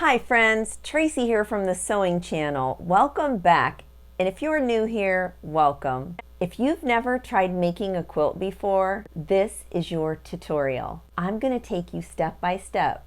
Hi friends, Tracy here from the Sewing Channel. Welcome back. And if you're new here, welcome. If you've never tried making a quilt before, this is your tutorial. I'm going to take you step by step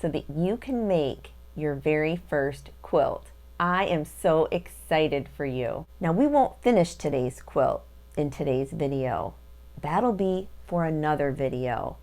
so that you can make your very first quilt. I am so excited for you. Now we won't finish today's quilt in today's video. That'll be for another video.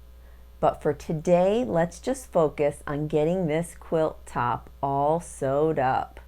But for today, let's just focus on getting this quilt top all sewed up.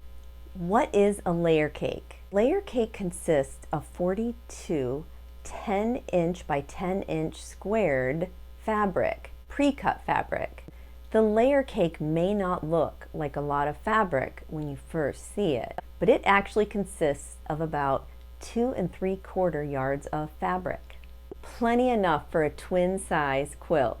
What is a layer cake? Layer cake consists of 42 10-inch by 10-inch squared fabric, pre-cut fabric. The layer cake may not look like a lot of fabric when you first see it, but it actually consists of about 2 3/4 yards of fabric. Plenty enough for a twin size quilt.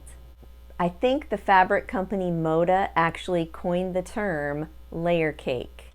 I think the fabric company Moda actually coined the term layer cake.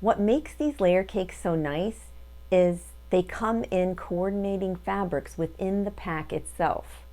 What makes these layer cakes so nice is they come in coordinating fabrics within the pack itself.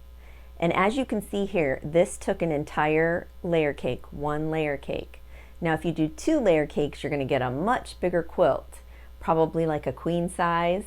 And as you can see here, this took an entire layer cake, one layer cake. Now if you do 2 layer cakes, you're going to get a much bigger quilt, probably like a queen size.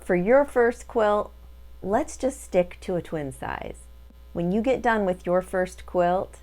For your first quilt, let's just stick to a twin size. When you get done with your first quilt,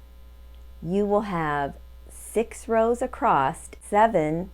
you will have 6 rows across, 7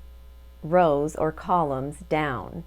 rows or columns down.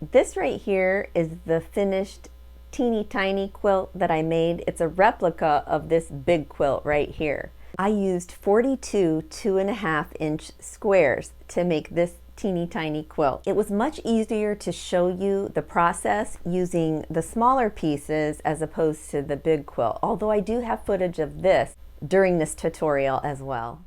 This right here is the finished teeny tiny quilt that I made. It's a replica of this big quilt right here. I used 42 2.5-inch squares to make this teeny tiny quilt. It was much easier to show you the process using the smaller pieces as opposed to the big quilt, although I do have footage of this during this tutorial as well.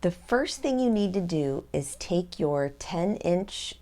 The first thing you need to do is take your 10-inch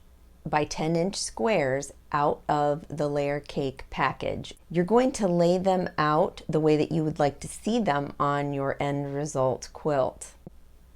by 10-inch squares out of the layer cake package. You're going to lay them out the way that you would like to see them on your end result quilt.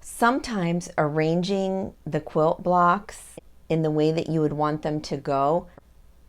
Sometimes arranging the quilt blocks in the way that you would want them to go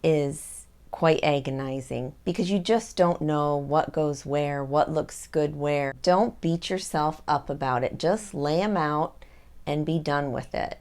is quite agonizing because you just don't know what goes where, what looks good where. Don't beat yourself up about it. Just lay them out and be done with it.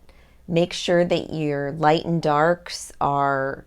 Make sure that your light and darks are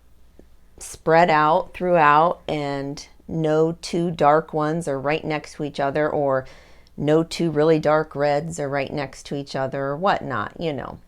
spread out throughout and no 2 dark ones are right next to each other, or no 2 really dark reds are right next to each other, or whatnot, you know.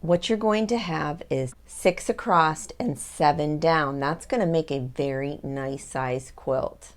What you're going to have is 6 across and 7 down. That's going to make a very nice size quilt.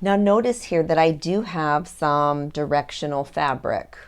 Now notice here that I do have some directional fabric.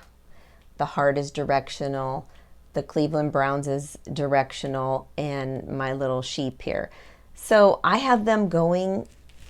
The heart is directional, the Cleveland Browns is directional, and my little sheep here. So I have them going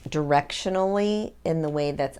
directionally in the way that's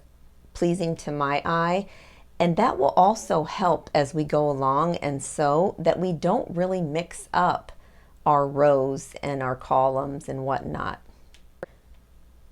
pleasing to my eye, and that will also help as we go along and sew that we don't really mix up our rows and our columns and whatnot.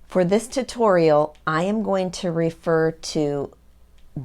For this tutorial, I am going to refer to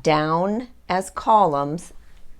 down as columns.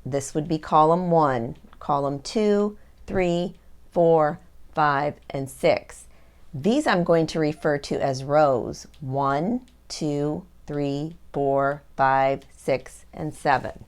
This would be column 1, column 2, 3, 4, 5, and 6. These I'm going to refer to as rows 1, 2, 3, 4, 5, 6, and 7.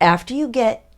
After you get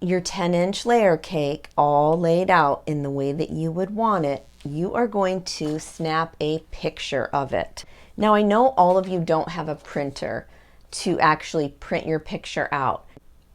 your 10-inch layer cake all laid out in the way that you would want it, you are going to snap a picture of it. Now I know all of you don't have a printer to actually print your picture out.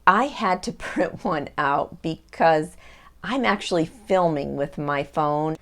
I had to print one out because I'm actually filming with my phone.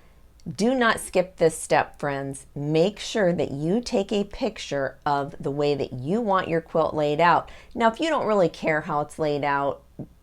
Do not skip this step, friends. Make sure that you take a picture of the way that you want your quilt laid out. Now, if you don't really care how it's laid out,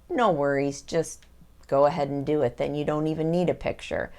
no worries, just go ahead and do it. Then you don't even need a picture.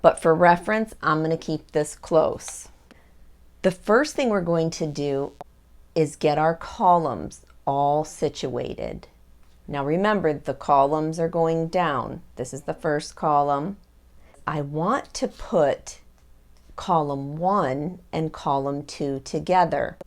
But for reference, I'm going to keep this close. The first thing we're going to do is get our columns all situated. Now remember, the columns are going down. This is the first column. I want to put column 1 and column 2 together.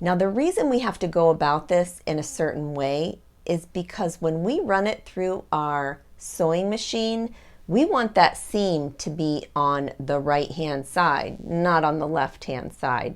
Now the reason we have to go about this in a certain way is because when we run it through our sewing machine, We want that seam to be on the right hand side, not on the left hand side.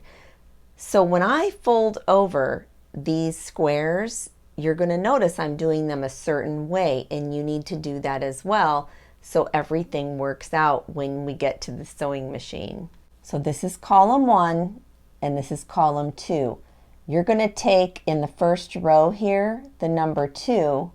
So when I fold over these squares, you're going to notice I'm doing them a certain way, and you need to do that as well so everything works out when we get to the sewing machine. So this is column 1 and this is column 2. You're going to take in the first row here the number 2,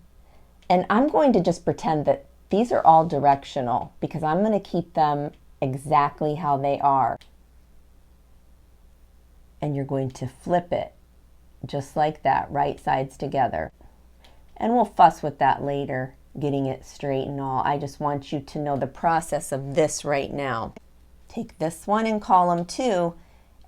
and I'm going to just pretend that these are all directional because I'm going to keep them exactly how they are. And you're going to flip it just like that, right sides together. And we'll fuss with that later, getting it straight and all. I just want you to know the process of this right now. Take this one in column 2,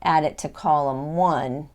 add it to column 1,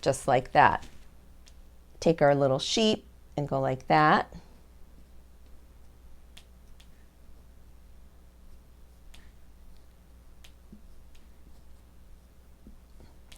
just like that. Take our little sheet and go like that.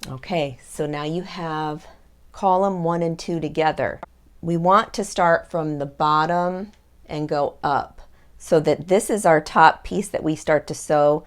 Okay, so now you have column 1 and 2 together. We want to start from the bottom and go up so that this is our top piece that we start to sew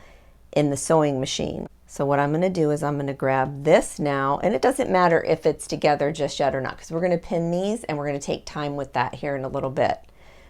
in the sewing machine. So what I'm going to do is I'm going to grab this now, and it doesn't matter if it's together just yet or not because we're going to pin these and we're going to take time with that here in a little bit.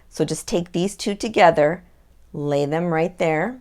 So just take these two together, lay them right there,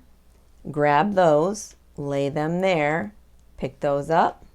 grab those, lay them there, pick those up,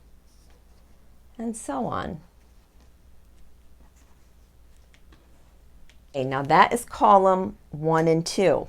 and so on. Okay, now that is column 1 and 2.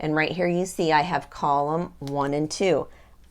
And right here you see I have column 1 and 2.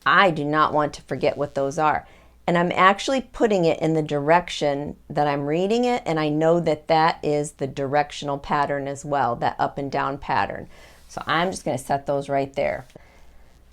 I do not want to forget what those are. And I'm actually putting it in the direction that I'm reading it, and I know that that is the directional pattern as well, that up and down pattern. So I'm just going to set those right there.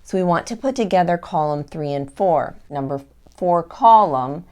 So we want to put together column 3 and 4. Number 4 column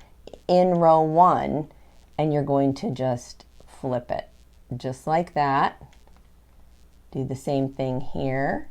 in row 1, and you're going to just flip it just like that. Do the same thing here.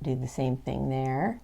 Do the same thing there.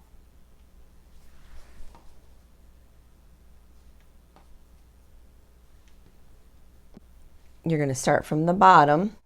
You're going to start from the bottom,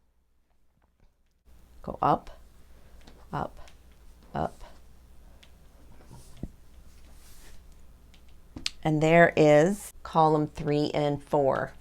go up, up, up. And there is column 3 and 4.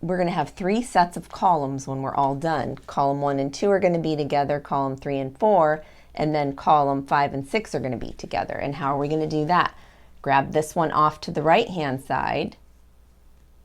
We're going to have 3 sets of columns when we're all done. Column 1 and 2 are going to be together, column 3 and 4, and then column 5 and 6 are going to be together. And how are we going to do that? Grab this one off to the right hand side,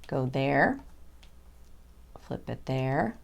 go there, flip it there,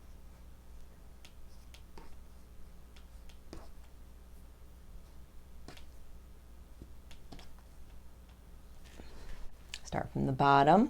start from the bottom.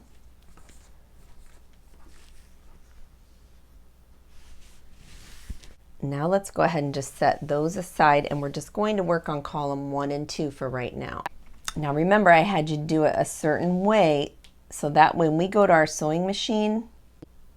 Now let's go ahead and just set those aside, and we're just going to work on column 1 and 2 for right now. Now remember, I had you do it a certain way so that when we go to our sewing machine,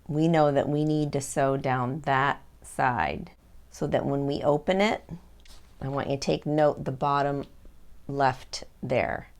we know that we need to sew down that side so that when we open it, I want you to take note the bottom left there.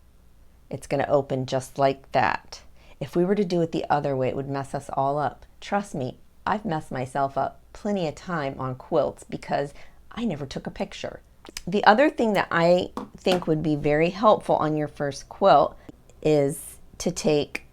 It's going to open just like that. If we were to do it the other way, it would mess us all up. Trust me, I've messed myself up plenty of time on quilts because I never took a picture. The other thing that I think would be very helpful on your first quilt is to take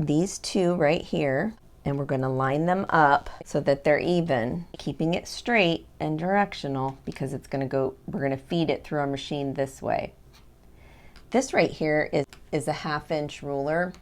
these two right here, and we're going to line them up so that they're even, keeping it straight and directional because it's going to go, we're going to feed it through our machine this way. This right here is a 1/2 inch ruler.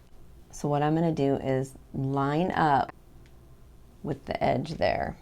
So what I'm going to do is line up with the edge there.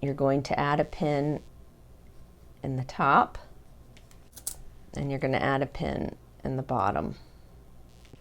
You're going to add a pin in the top, and you're going to add a pin in the bottom.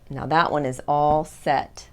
Now that one is all set.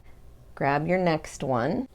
Grab your next one.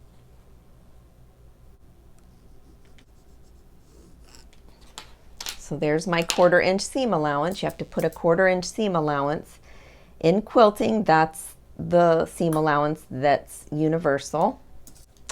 So there's my 1/4 inch seam allowance. You have to put a 1/4 inch seam allowance. In quilting, that's the seam allowance that's universal.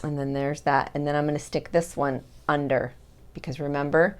And then there's that. And then I'm going to stick this one under because remember,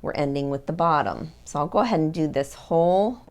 we're ending with the bottom. So I'll go ahead and do this whole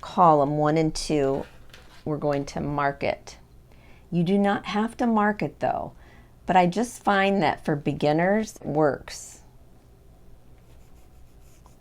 column 1 and 2 we're going to mark it. You do not have to mark it though, but I just find that for beginners it works.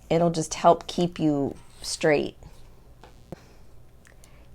It'll just help keep you straight.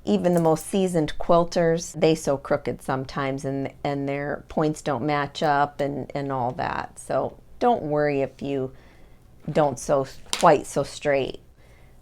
Even the most seasoned quilters, they sew crooked sometimes and their points don't match up and all that. So don't worry if you don't sew quite so straight.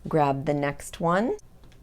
Grab the next one.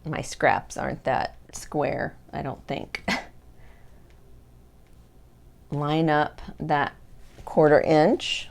My scraps aren't that square, I don't think. Line up that 1/4 inch.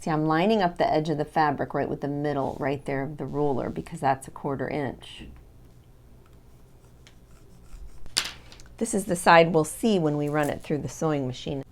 See, I'm lining up the edge of the fabric right with the middle right there of the ruler because that's a 1/4 inch. This is the side we'll see when we run it through the sewing machine.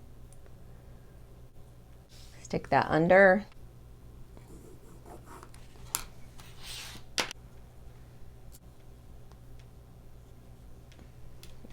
Stick that under.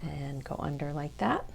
And go under like that.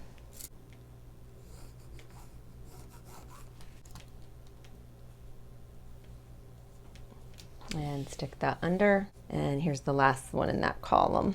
And stick that under. And here's the last one in that column.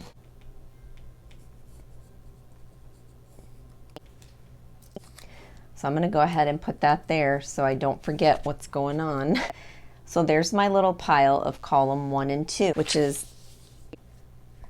So I'm going to go ahead and put that there so I don't forget what's going on. So there's my little pile of column 1 and 2, which is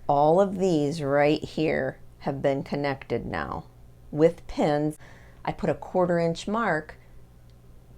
all of these right here have been connected now with pins. I put a 1/4 inch mark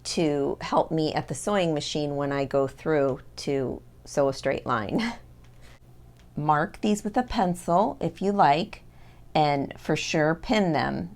to help me at the sewing machine when I go through to sew a straight line. Mark these with a pencil if you like, and for sure pin them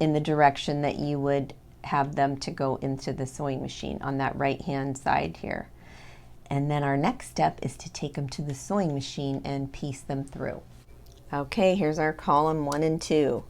in the direction that you would have them to go into the sewing machine on that right hand side here. And then our next step is to take them to the sewing machine and piece them through. Okay, here's our column 1 and 2.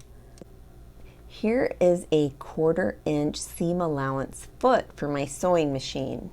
Here is a 1/4 inch seam allowance foot for my sewing machine.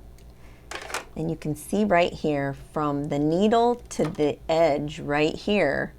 And you can see right here from the needle to the edge right here,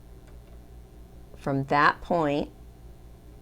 from that point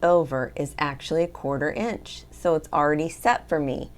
over is actually a 1/4 inch. So it's already set for me.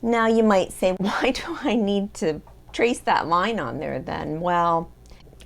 Now you might say, why do I need to trace that line on there then? Well,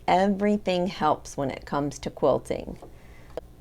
everything helps when it comes to quilting.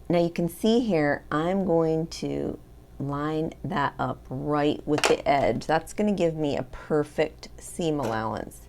Now you can see here, I'm going to line that up right with the edge. That's going to give me a perfect seam allowance.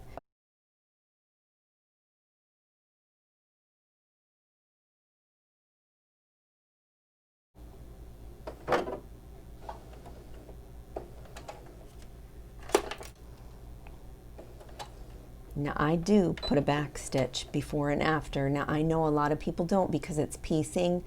Now I do put a back stitch before and after. Now I know a lot of people don't because it's piecing,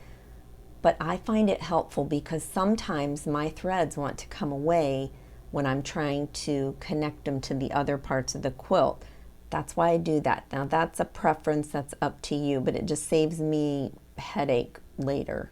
but I find it helpful because sometimes my threads want to come away when I'm trying to connect them to the other parts of the quilt. That's why I do that. Now that's a preference, that's up to you, but it just saves me headache later.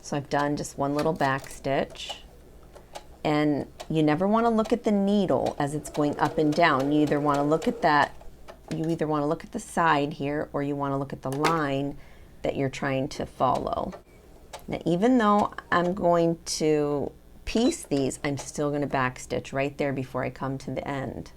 So I've done just one little back stitch. And you never want to look at the needle as it's going up and down. You either want to look at that, you either want to look at the side here or you want to look at the line that you're trying to follow. Now even though I'm going to piece these, I'm still going to back stitch right there before I come to the end.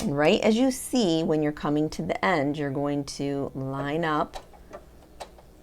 And right as you see when you're coming to the end, you're going to line up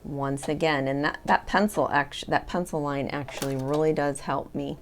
once again. And that pencil line actually really does help me.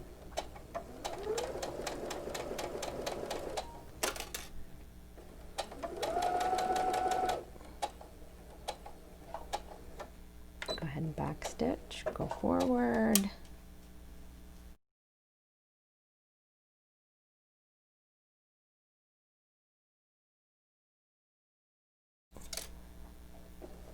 Go ahead and back stitch, go forward.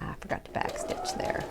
I forgot to back stitch there.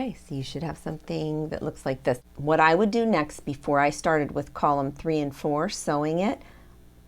Okay, so you should have something that looks like this. What I would do next before I started with column 3 and 4, sewing it,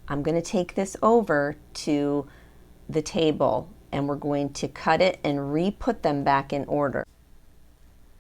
I'm going to take this over to the table and we're going to cut it and re-put them back in order.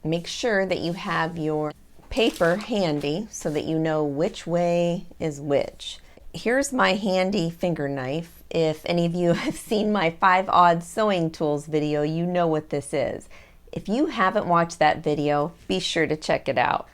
Make sure that you have your paper handy so that you know which way is which. Here's my handy finger knife. If any of you have seen my 5 odd sewing tools video, you know what this is. If you haven't watched that video, be sure to check it out.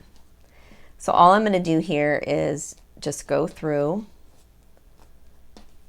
So all I'm going to do here is just go through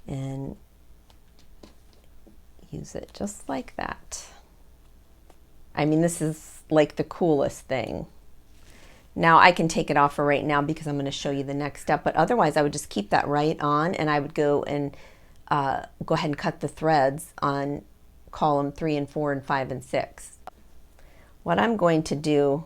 and use it just like that. I mean, this is like the coolest thing. Now I can take it off for right now because I'm going to show you the next step, but otherwise I would just keep that right on and I would go and go ahead and cut the threads on column 3 and 4 and 5 and 6. What I'm going to do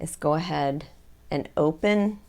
is go ahead and open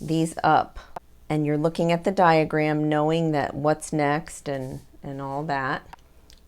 these up, and you're looking at the diagram knowing that what's next and all that.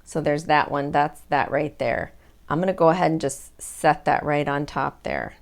So there's that one, that's that right there. I'm going to go ahead and just set that right on top there.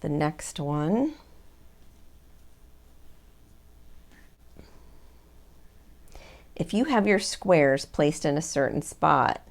The next one, if you have your squares placed in a certain spot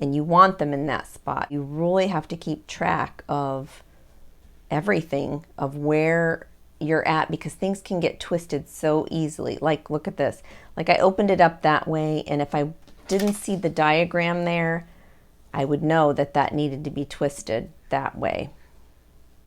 and you want them in that spot, you really have to keep track of everything, of where you're at, because things can get twisted so easily. Like, look at this. Like, I opened it up that way, and if I didn't see the diagram there, I would know that that needed to be twisted that way.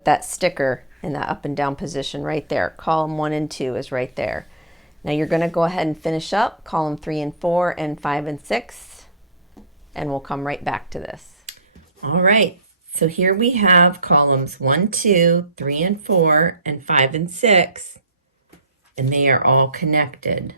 That sticker in that up and down position right there, column 1 and 2 is right there. Now you're going to go ahead and finish up column 3 and 4 and 5 and 6, and we'll come right back to this. All right, so here we have columns 1, 2, 3 and 4 and 5 and 6, and they are all connected.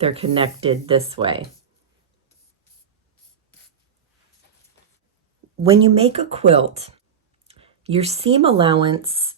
They're connected this way. When you make a quilt, your seam allowance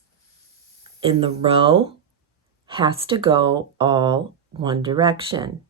in the row has to go all one direction,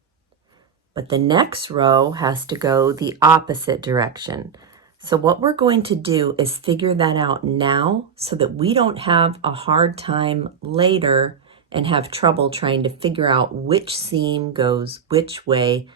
but the next row has to go the opposite direction. So what we're going to do is figure that out now so that we don't have a hard time later and have trouble trying to figure out which seam goes which way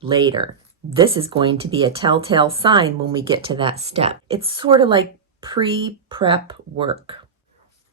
later. This is going to be a telltale sign when we get to that step. It's sort of like pre-prep work.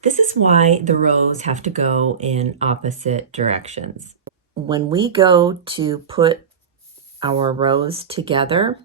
This is why the rows have to go in opposite directions. When we go to put our rows together,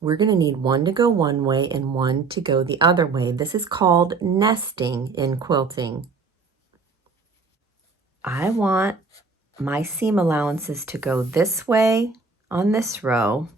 we're going to need one to go one way and one to go the other way. This is called nesting in quilting. I want my seam allowances to go this way on this row,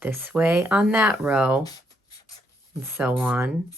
this way on that row, and so on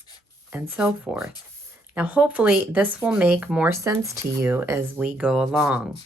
and so forth. Now, hopefully this will make more sense to you as we go along.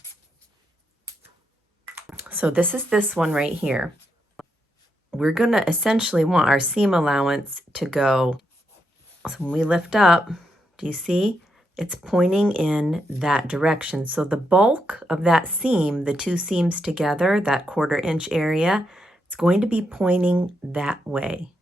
So this is this one right here. We're going to essentially want our seam allowance to go, so when we lift up, do you see? It's pointing in that direction. So the bulk of that seam, the two seams together, that 1/4 inch area, it's going to be pointing that way.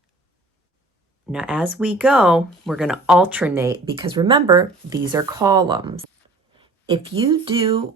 Now, as we go, we're going to alternate because remember, these are columns. If you do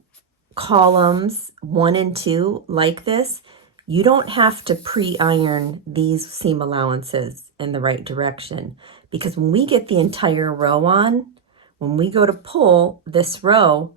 columns 1 and 2 like this, you don't have to pre-iron these seam allowances in the right direction, because when we get the entire row on, when we go to pull this row,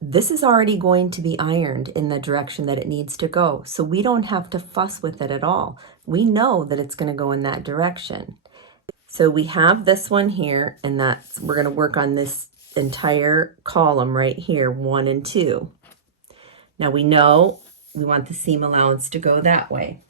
this is already going to be ironed in the direction that it needs to go. So we don't have to fuss with it at all. We know that it's going to go in that direction. So we have this one here, and we're going to work on this entire column right here, 1 and 2. Now we know we want the seam allowance to go that way.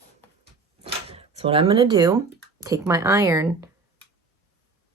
So what I'm going to do, take my iron,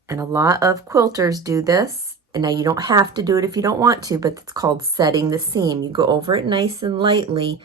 and a lot of quilters do this, and now you don't have to do it if you don't want to, but it's called setting the seam. You go over it nice and lightly,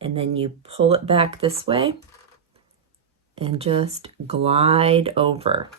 and then you pull it back this way and just glide over,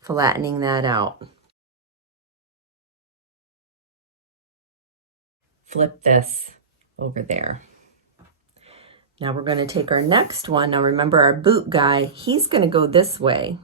flattening that out. Flip this over there. Now we're going to take our next one. Now remember our boot guy, he's going to go this way.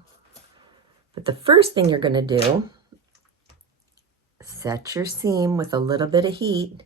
But the first thing you're going to do, set your seam with a little bit of heat.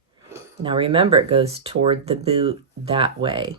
Now remember, it goes toward the boot that way.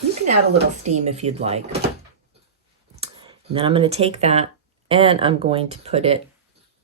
You can add a little steam if you'd like. And then I'm going to take that and I'm going to put it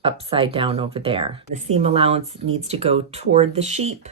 upside down over there. The seam allowance needs to go toward the sheep.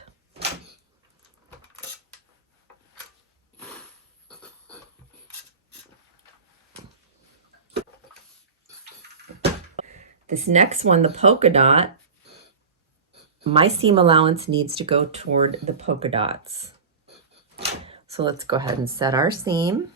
This next one, the polka dot, my seam allowance needs to go toward the polka dots. So let's go ahead and set our seam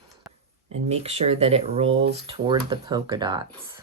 and make sure that it rolls toward the polka dots.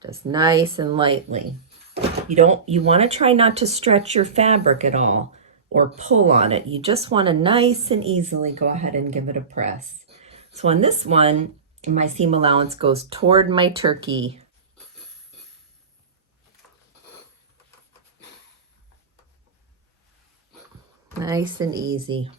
Just nice and lightly. You want to try not to stretch your fabric at all or pull on it. You just want to nice and easily go ahead and give it a press. So on this one, my seam allowance goes toward my turkey. Nice and easy.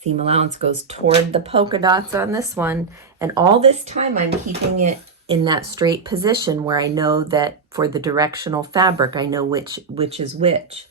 Seam allowance goes toward the polka dots on this one. And all this time I'm keeping it in that straight position where I know that for the directional fabric, I know which is which.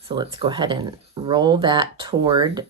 So let's go ahead and roll that toward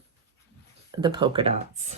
the polka dots.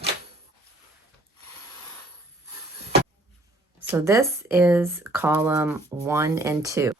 So this is column 1 and 2.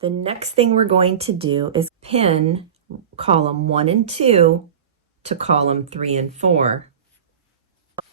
The next thing we're going to do is pin column 1 and 2 to column 3 and 4.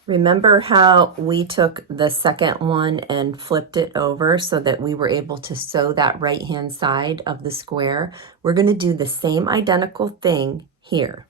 Remember how we took the second one and flipped it over so that we were able to sew that right hand side of the square? We're going to do the same identical thing here.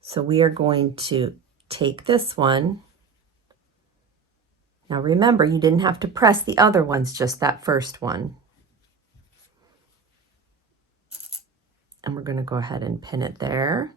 So we are going to take this one. Now remember, you didn't have to press the other ones, just that first one. And we're going to go ahead and pin it there.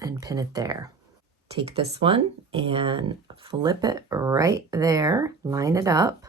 And pin it there. Take this one and flip it right there, line it up.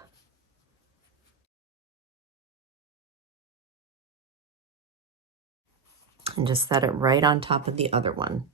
And just set it right on top of the other one.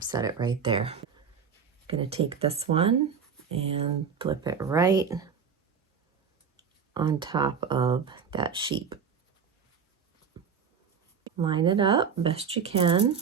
Set it right there. I'm going to take this one and flip it right on top of that sheep. Line it up best you can.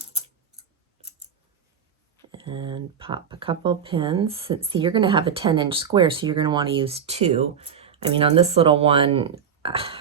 And pop a couple pins. See, you're going to have a 10-inch square, so you're going to want to use 2. I mean, on this little one,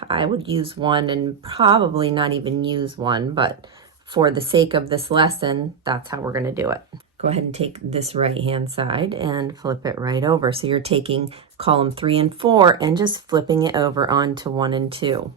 I would use 1 and probably not even use 1, but for the sake of this lesson, that's how we're going to do it. Go ahead and take this right-hand side and flip it right over. So you're taking column 3 and 4 and just flipping it over onto 1 and 2.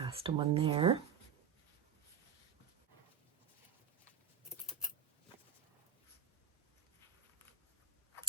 Last one there.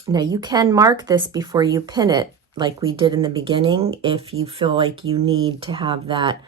Now you can mark this before you pin it like we did in the beginning if you feel like you need to have that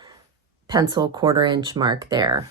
pencil 1/4 inch mark there.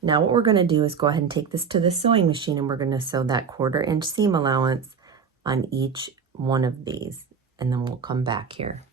Now what we're going to do is go ahead and take this to the sewing machine and we're going to sew that 1/4 inch seam allowance on each one of these, and then we'll come back here.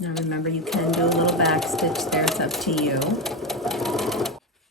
Now remember, you can do a little back stitch there, it's up to you.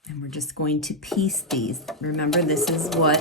And we're just going to piece these. Remember, this is what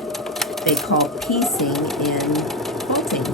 they call piecing in quilting.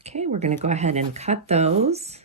Okay, we're going to go ahead and cut those.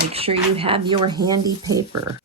Make sure you have your handy paper.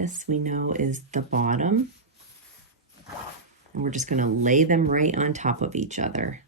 This we know is the bottom. And we're just going to lay them right on top of each other.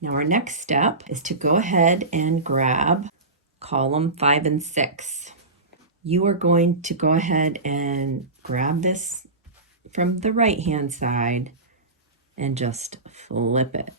Now our next step is to go ahead and grab column 5 and 6. You are going to go ahead and grab this from the right hand side and just flip it.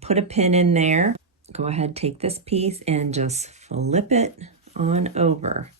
Put a pin in there. Go ahead, take this piece and just flip it on over.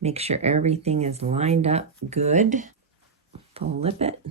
Make sure everything is lined up good. Flip it.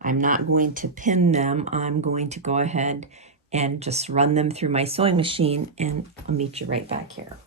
I'm not going to pin them. I'm going to go ahead and just run them through my sewing machine, and I'll meet you right back here.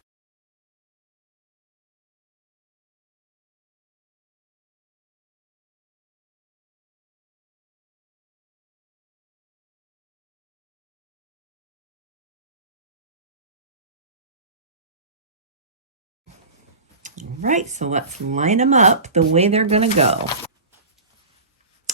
All right, so let's line them up the way they're going to go.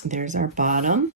There's our bottom.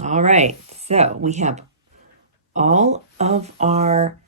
All right, so we have all of our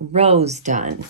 rows done.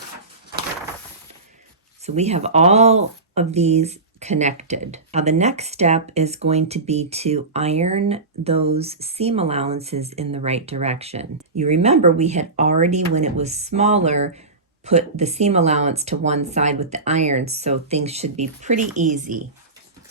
So we have all of these connected. Now the next step is going to be to iron those seam allowances in the right direction. You remember we had already, when it was smaller, put the seam allowance to one side with the iron, so things should be pretty easy.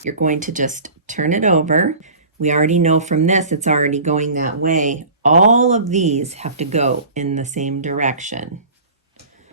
You're going to just turn it over. We already know from this it's already going that way. All of these have to go in the same direction.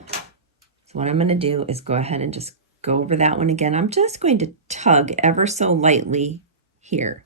So what I'm going to do is go ahead and just go over that one again. I'm just going to tug ever so lightly here,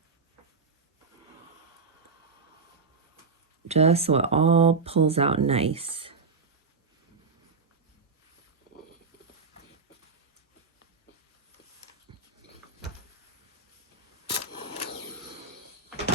just so it all pulls out nice.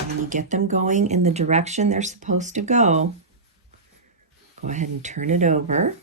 When you get them going in the direction they're supposed to go, go ahead and turn it over.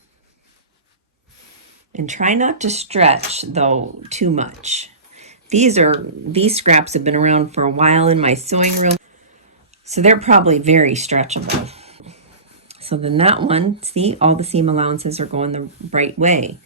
And try not to stretch, though, too much. These scraps have been around for a while in my sewing room, so they're probably very stretchable. So then that one, see, all the seam allowances are going the right way.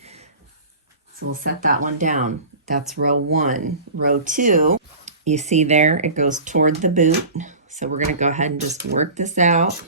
So we'll set that one down. That's row 1. Row 2, you see there, it goes toward the boot. So we're going to go ahead and just work this out.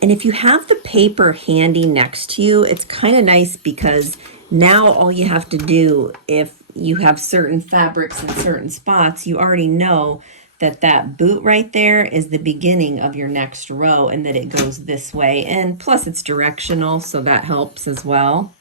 And if you have the paper handy next to you, it's kind of nice because now all you have to do, if you have certain fabrics in certain spots, you already know that that boot right there is the beginning of your next row and that it goes this way. And plus it's directional, so that helps as well.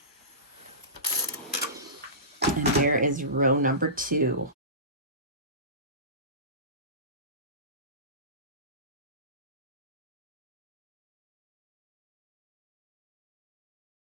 And there is row number 2.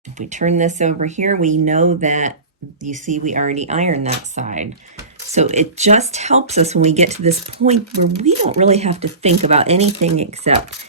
If we turn this over here, we know that, you see, we already ironed that side. So it just helps us when we get to this point where we don't really have to think about anything except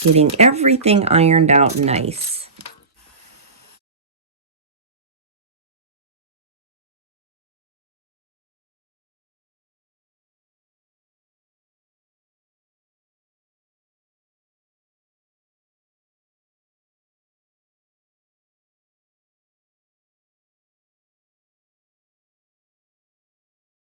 getting everything ironed out nice.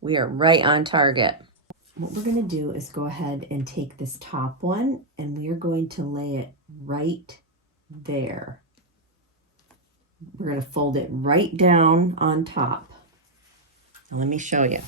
We are right on target. What we're going to do is go ahead and take this top one and we are going to lay it right there. we're going to fold it right down on top. Now let me show you,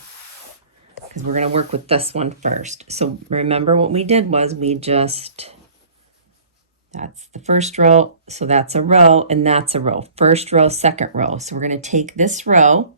because we're going to work with this one first. So remember what we did was that's the first row, so that's a row, and that's a row. First row, second row. So we're going to take this row,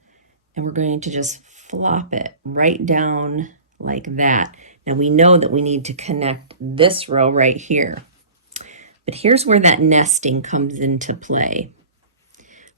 and we're going to just flop it right down like that. Now we know that we need to connect this row right here. But here's where that nesting comes into play.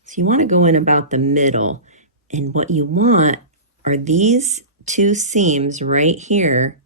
So you want to go in about the middle, and what you want are these two seams right here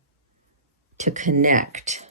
to connect.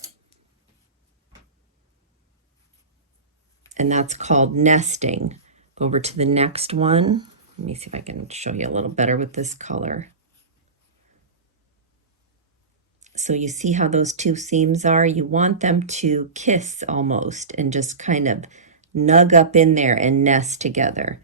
And that's called nesting. Go over to the next one. Let me see if I can show you a little better with this color. So you see how those two seams are? You want them to kiss almost and just kind of nug up in there and nest together.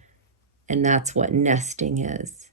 And that's what nesting is.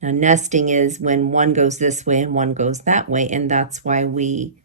Now nesting is when one goes this way and one goes that way, and that's why we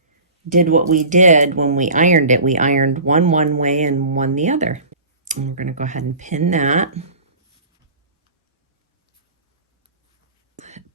did what we did when we ironed it. We ironed one way and one the other. And we're going to go ahead and pin that.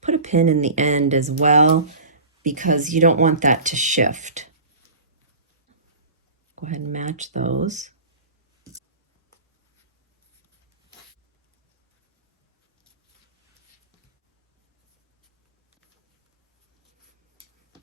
Put a pin in the end as well, because you don't want that to shift. Go ahead and match those.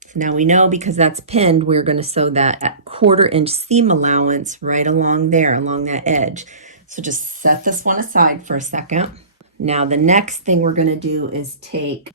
So now we know, because that's pinned, we're going to sew that at 1/4 inch seam allowance right along there, along that edge. So just set this one aside for a second. Now the next thing we're going to do is take,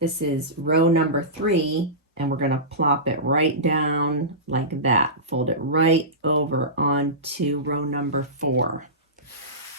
this is row number 3, and we're going to plop it right down like that. Fold it right over onto row number 4.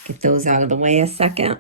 Get those out of the way a second.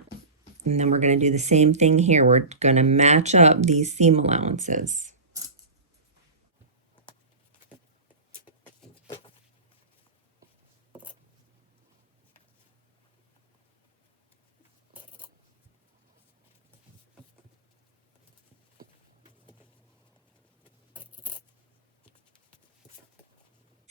And then we're going to do the same thing here. We're going to match up these seam allowances.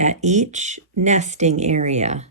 At each nesting area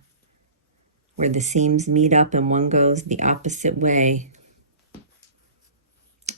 where the seams meet up and one goes the opposite way,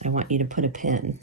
I want you to put a pin.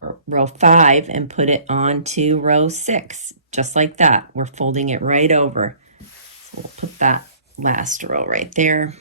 Or row 5 and put it onto row 6, just like that. We're folding it right over. So we'll put that last row right there.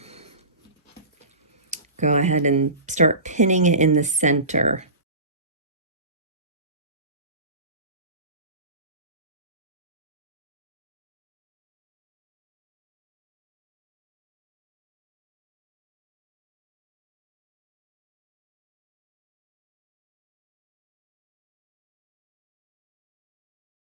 Go ahead and start pinning it in the center.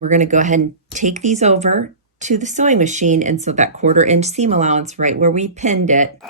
We're going to go ahead and take these over to the sewing machine and sew that 1/4 inch seam allowance right where we pinned it.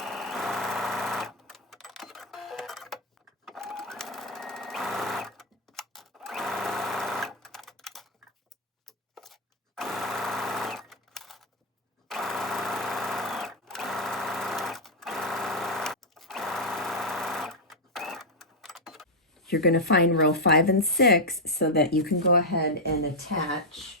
You're going to find row 5 and 6 so that you can go ahead and attach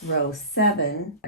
row 7.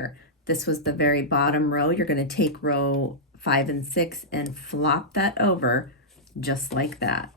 This was the very bottom row. You're going to take row 5 and 6 and flop that over just like that.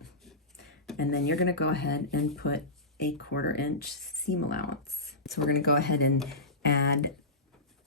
And then you're going to go ahead and put a 1/4 inch seam allowance. So we're going to go ahead and add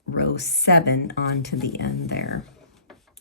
row 7 onto the end there,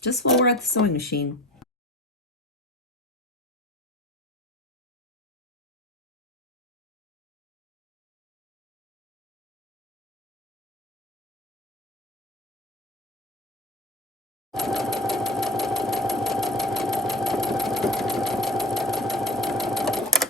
just while we're at the sewing machine.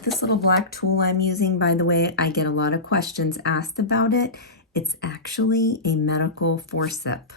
This little black tool I'm using, by the way, I get a lot of questions asked about it. It's actually a medical forceps,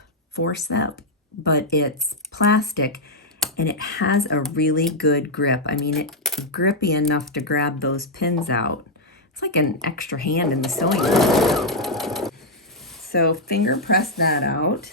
but it's plastic and it has a really good grip. I mean, it's grippy enough to grab those pins out. It's like an extra hand in the sewing room. So finger press that out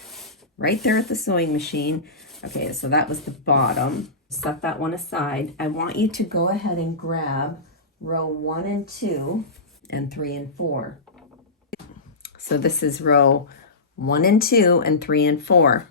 right there at the sewing machine. Okay, so that was the bottom. Set that one aside. I want you to go ahead and grab row 1 and 2 and 3 and 4. So this is row 1 and 2 and 3 and 4.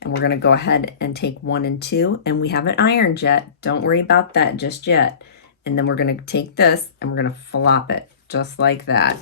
And we're going to go ahead and take 1 and 2, and we haven't ironed yet. Don't worry about that just yet. And then we're going to take this and we're going to flop it just like that.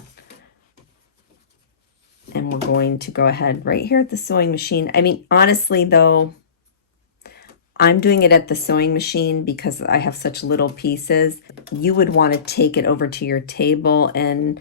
And we're going to go ahead right here at the sewing machine. I mean, honestly though, I'm doing it at the sewing machine because I have such little pieces. You would want to take it over to your table and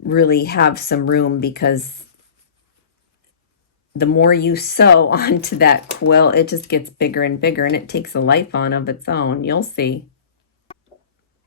really have some room, because the more you sew onto that quilt, it just gets bigger and bigger, and it takes a life on of its own. You'll see.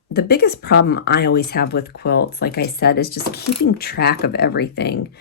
The biggest problem I always have with quilts, like I said, is just keeping track of everything.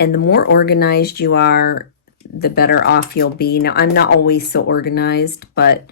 And the more organized you are, the better off you'll be. Now, I'm not always so organized, but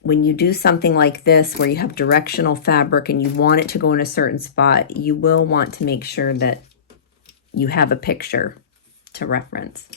when you do something like this where you have directional fabric and you want it to go in a certain spot, you will want to make sure that you have a picture to reference.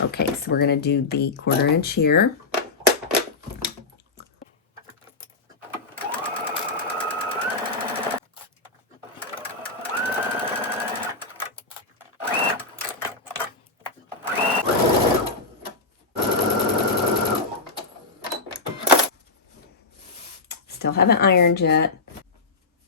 Okay, so we're going to do the 1/4 inch here. Still haven't ironed yet.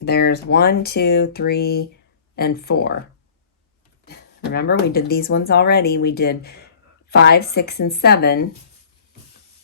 There's 1, 2, 3, and 4. Remember, we did these ones already. We did 5, 6, and 7.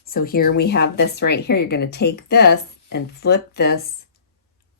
So here we have this right here. You're going to take this and flip this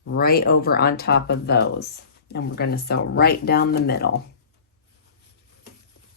right over on top of those. And we're going to sew right down the middle.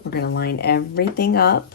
We're going to line everything up.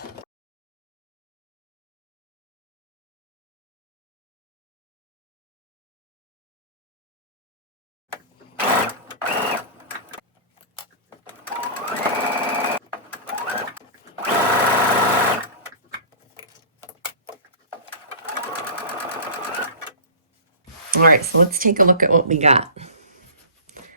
All right, so let's take a look at what we got.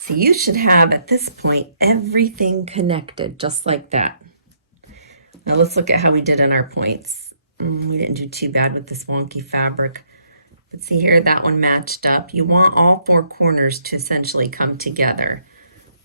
So you should have, at this point, everything connected just like that. Now let's look at how we did in our points. We didn't do too bad with this wonky fabric. But see here, that one matched up. You want all 4 corners to essentially come together.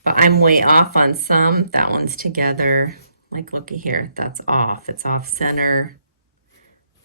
But I'm way off on some. That one's together. Like, looky here, that's off. It's off center.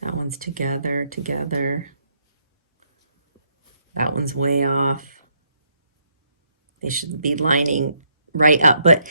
That one's together, together. That one's way off. They should be lining right up, but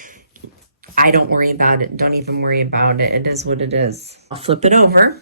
I don't worry about it. Don't even worry about it. It is what it is. I'll flip it over.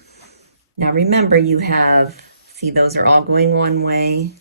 Now remember, you have, see, those are all going one way.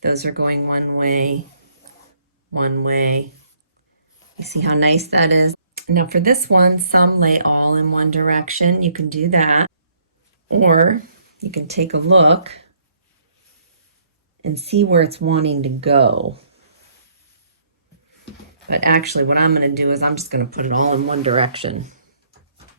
Those are going one way, one way. You see how nice that is? Now for this one, some lay all in one direction. You can do that. Or you can take a look and see where it's wanting to go. But actually what I'm going to do is I'm just going to put it all in one direction.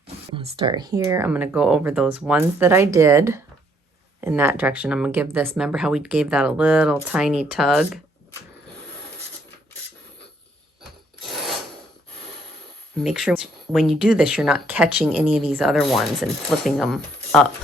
I'm going to start here. I'm going to go over those ones that I did in that direction. I'm going to give this, remember how we gave that a little tiny tug? Make sure when you do this, you're not catching any of these other ones and flipping them up.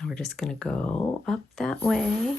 Now we're just going to go up that way.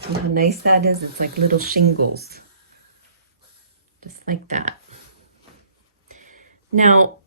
See how nice that is? It's like little shingles. Just like that. Now,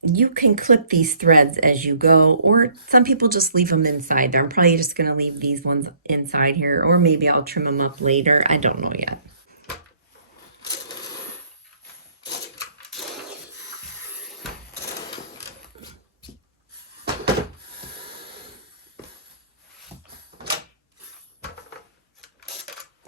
you can clip these threads as you go, or some people just leave them inside there. I'm probably just going to leave these ones inside here, or maybe I'll trim them up later. I don't know yet.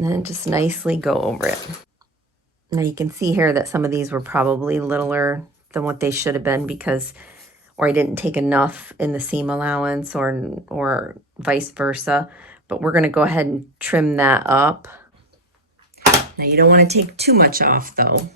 And then just nicely go over it. Now you can see here that some of these were probably littler than what they should have been because, or I didn't take enough in the seam allowance or vice versa. But we're gonna go ahead and trim that up. Now you don't wanna take too much off though.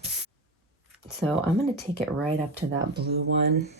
So I'm gonna take it right up to that blue one.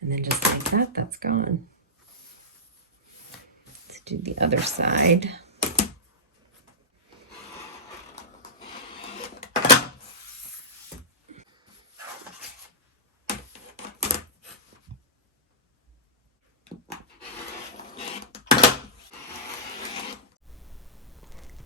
And then just like that, that's gone. Let's do the other side.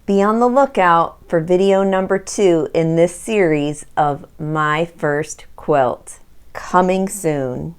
Be on the lookout for video number 2 in this series of My First Quilt, coming soon.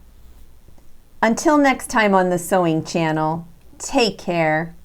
Until next time on the Sewing Channel, take care.